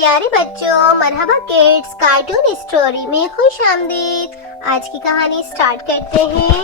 प्यारे बच्चों, मरहबा kids cartoon story में खुश आमदीद। आज की कहानी स्टार्ट करते हैं।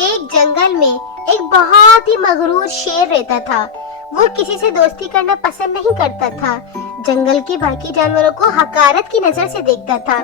एक जंगल में एक बहुत ही मगरूर शेर रहता था। वो किसी से दोस्ती करना पसंद नहीं करता था। जंगल के बाकी जानवरों को हकारत की नजर से देखता था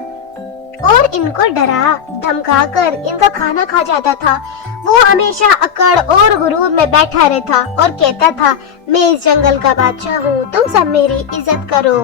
और इनको डरा धमका कर इनका खाना खा जाता था। वो हमेशा अकड़ और गुरूर में बैठा रहता और कहता था, मैं इस जंगल का बादशाह हूँ, तुम सब मेरी इज्जत करो,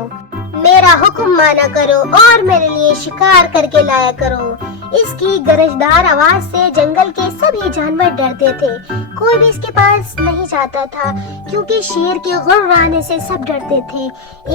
मेरा हुक्म माना करो और मेरे लिए शिकार करके लाया करो। इसकी गरजदार आवाज से जंगल के सभी जानवर डरते थे। कोई भी इसके पास नहीं जाता था क्योंकि शेर के गुर्राने से सब डरते थे।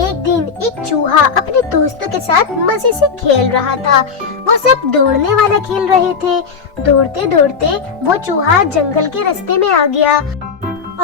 एक दिन एक चूहा अपने दोस्तों के साथ मजे से खेल रहा था। वो सब दौड़ने वाला खेल रहे थे। दौड़ते दौड़ते वो चूहा जंगल के रास्ते में आ गया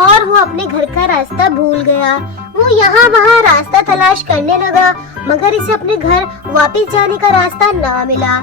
और वो अपने घर का रास्ता भूल गया। वो यहाँ वहाँ रास्ता तलाश करने लगा मगर इसे अपने घर वापस जाने का रास्ता ना मिला।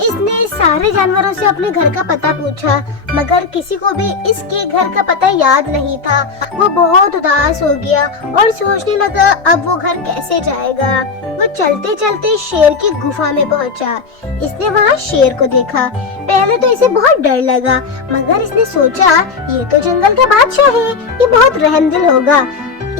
इसने सारे जानवरों से अपने घर का पता पूछा मगर किसी को भी इसके घर का पता याद नहीं था। वो बहुत उदास हो गया और सोचने लगा अब वो घर कैसे जाएगा। वो चलते चलते शेर की गुफा में पहुंचा। इसने वहाँ शेर को देखा। पहले तो इसे बहुत डर लगा मगर इसने सोचा ये तो जंगल का बादशाह है, ये बहुत रहमदिल होगा,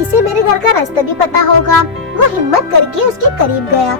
इसे मेरे घर का रास्ता भी पता होगा। वो हिम्मत करके उसके करीब गया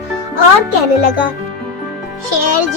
और कहने लगा, शेर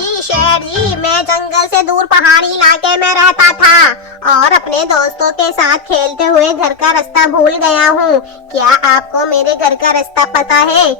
जी, मैं जंगल से दूर पहाड़ी इलाके में रहता था और अपने दोस्तों के साथ खेलते हुए घर का रास्ता भूल गया हूँ। क्या आपको मेरे घर का रास्ता पता है?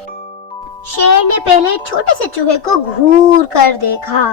शेर ने पहले छोटे से चूहे को घूर कर देखा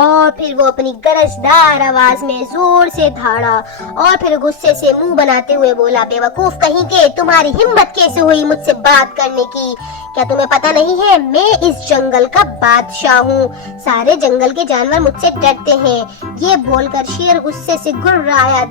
और फिर वो अपनी गरजदार आवाज में जोर से दहाड़ा और फिर गुस्से से मुंह बनाते हुए बोला, बेवकूफ कहीं के, तुम्हारी हिम्मत कैसे हुई मुझसे बात करने की? क्या तुम्हें पता नहीं है मैं इस जंगल का बादशाह हूँ, सारे जंगल के जानवर मुझसे डरते हैं। ये बोलकर शेर गुस्से से गुर्राया।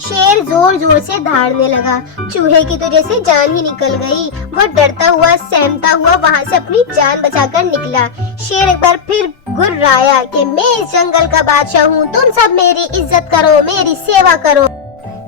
शेर जोर जोर से दहाड़ने लगा। चूहे की तो जैसे जान ही निकल गई। वो डरता हुआ सहमता हुआ वहाँ से अपनी जान बचाकर निकला। शेर एक बार फिर गुर्राया कि मैं इस जंगल का बादशाह हूँ, तुम सब मेरी इज्जत करो, मेरी सेवा करो।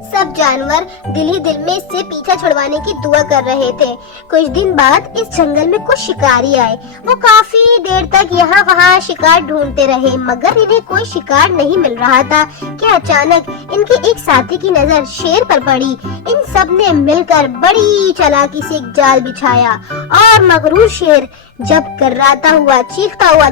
सब जानवर दिल ही दिल में इससे पीछा छुड़वाने की दुआ कर रहे थे। कुछ दिन बाद इस जंगल में कुछ शिकारी आए। वो काफी देर तक यहाँ वहाँ शिकार ढूंढते रहे मगर इन्हें कोई शिकार नहीं मिल रहा था कि अचानक इनके एक साथी की नजर शेर पर पड़ी। इन सब ने मिलकर बड़ी चालाकी से एक जाल बिछाया और मगरूर शेर जब कर्राता हुआ, चीखता हुआ,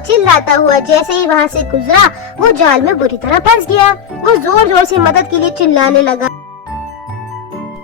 चिल्लाता हुआ जैसे ही वहाँ से गुजरा, वो जाल में बुरी तरह फंस गया। वो जोर जोर से मदद के लिए चिल्लाने लगा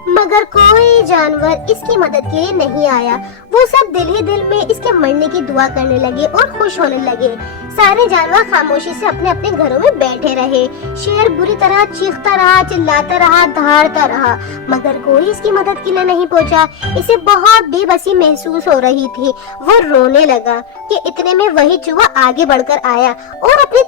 मगर कोई जानवर इसकी मदद के लिए नहीं आया। वो सब दिल ही दिल में इसके मरने की दुआ करने लगे और खुश होने लगे। सारे जानवर खामोशी से अपने अपने घरों में बैठे रहे। शेर बुरी तरह चीखता रहा, चिल्लाता रहा, दहाड़ता रहा मगर कोई इसकी मदद के लिए नहीं पहुंचा। इसे बहुत बेबसी महसूस हो रही थी। वो रोने लगा कि इतने में वही चूहा आगे बढ़कर आया और अपने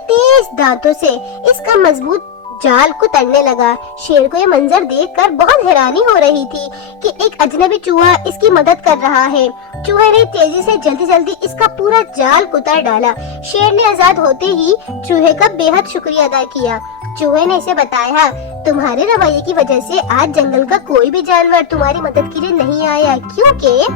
तेज दांतों से इसका मजबूत जाल को तड़ने लगा। शेर को ये मंजर देखकर बहुत हैरानी हो रही थी कि एक अजनबी चूहा इसकी मदद कर रहा है। चूहे ने तेजी से जल्दी जल्दी इसका पूरा जाल कुतर डाला। शेर ने आजाद होते ही चूहे का बेहद शुक्रिया अदा किया। चूहे ने इसे बताया, तुम्हारे रवैये की वजह से आज जंगल का कोई भी जानवर तुम्हारी मदद के लिए नहीं आया क्योंकि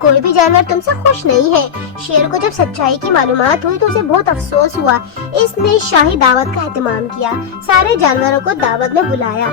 कोई भी जानवर तुमसे खुश नहीं है। शेर को जब सच्चाई की मालूमात हुई तो उसे बहुत अफसोस हुआ। इसने शाही दावत का एहतमाम किया, सारे जानवरों को दावत में बुलाया।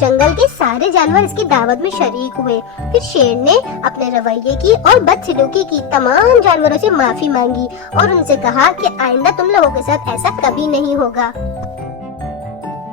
जंगल के सारे जानवर इसकी दावत में शरीक हुए। फिर शेर ने अपने रवैये की और बदसलूकी की तमाम जानवरों से माफी मांगी और उनसे कहा कि आइंदा तुम लोगों के साथ ऐसा कभी नहीं होगा।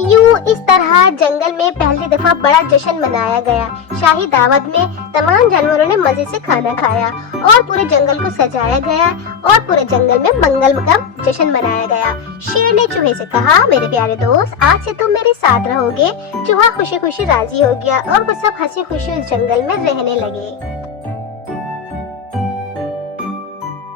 यूं इस तरह जंगल में पहली दफा बड़ा जश्न मनाया गया। शाही दावत में तमाम जानवरों ने मजे से खाना खाया और पूरे जंगल को सजाया गया और पूरे जंगल में मंगल का जश्न मनाया गया। शेर ने चूहे से कहा, मेरे प्यारे दोस्त, आज से तुम मेरे साथ रहोगे। चूहा खुशी खुशी राजी हो गया और वो सब हंसी खुशी उस जंगल में रहने लगे।